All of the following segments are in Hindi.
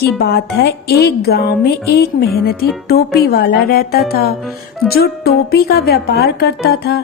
की बात है, एक गांव में एक मेहनती टोपी वाला रहता था जो टोपी का व्यापार करता था।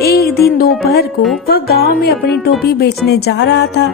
एक दिन दोपहर को वह गांव में अपनी टोपी बेचने जा रहा था।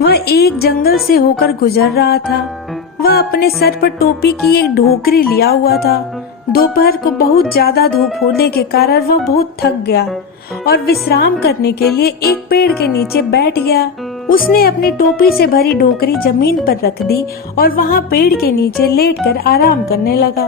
वह एक जंगल से होकर गुजर रहा था। वह अपने सर पर टोपी की एक ढोकरी लिया हुआ था। दोपहर को बहुत ज्यादा धूप होने के कारण वह बहुत थक गया और विश्राम करने के लिए एक पेड़ के नीचे बैठ गया। उसने अपनी टोपी से भरी ढोकरी जमीन पर रख दी और वहां पेड़ के नीचे लेटकर आराम करने लगा।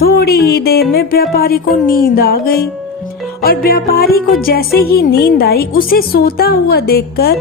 थोड़ी ही देर में व्यापारी को नींद आ गई और व्यापारी को जैसे ही नींद आई, उसे सोता हुआ देखकर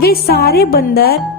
वे सारे बंदर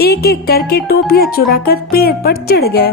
एक एक करके टोपियां चुराकर पेड़ पर चढ़ गए।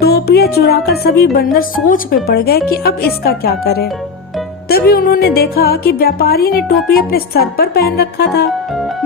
टोपियां चुराकर सभी बंदर सोच में पड़ गए कि अब इसका क्या करें। तभी उन्होंने देखा कि व्यापारी ने टोपी अपने सर पर पहन रखा था।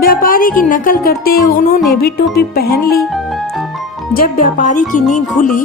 व्यापारी की नकल करते हुए उन्होंने भी टोपी पहन ली। जब व्यापारी की नींद खुली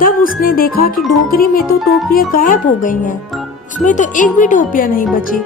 तब उसने देखा कि ढोकरी में तो टोपियां गायब हो गई हैं। उसमें तो एक भी टोपियां नहीं बची।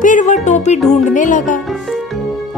फिर वह टोपी ढूंढने लगा।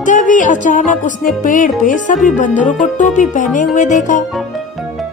तभी अचानक उसने पेड़ पे सभी बंदरों को टोपी पहने हुए देखा।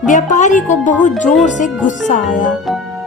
व्यापारी को बहुत जोर से गुस्सा आया।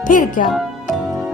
फिर क्या,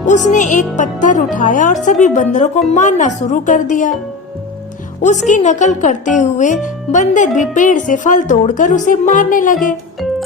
उसने एक पत्थर उठाया और सभी बंदरों को मारना शुरू कर दिया। उसकी नकल करते हुए बंदर भी पेड़ से फल तोड़कर उसे मारने लगे।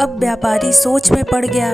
अब व्यापारी सोच में पड़ गया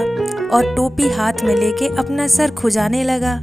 और टोपी हाथ में लेके अपना सर खुजाने लगा।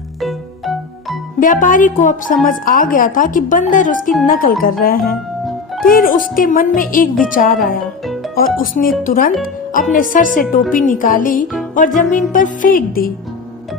व्यापारी को अब समझ आ गया था कि बंदर उसकी नकल कर रहे हैं। फिर उसके मन में एक विचार आया और उसने तुरंत अपने सर से टोपी निकाली और जमीन पर फेंक दी।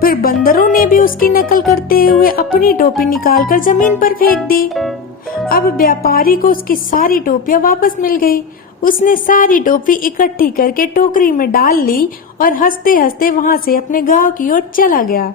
फिर बंदरों ने भी उसकी नकल करते हुए अपनी टोपी निकालकर जमीन पर फेंक दी। अब व्यापारी को उसकी सारी टोपियां वापस मिल गई। उसने सारी टोपी इकट्ठी करके टोकरी में डाल ली और हंसते हंसते वहां से अपने गांव की ओर चला गया।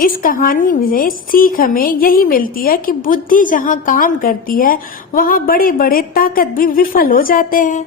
इस कहानी में सीख हमें यही मिलती है कि बुद्धि जहां काम करती है वहां बड़े बड़े ताकत भी विफल हो जाते हैं।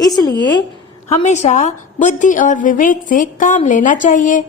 इसलिए हमेशा बुद्धि और विवेक से काम लेना चाहिए।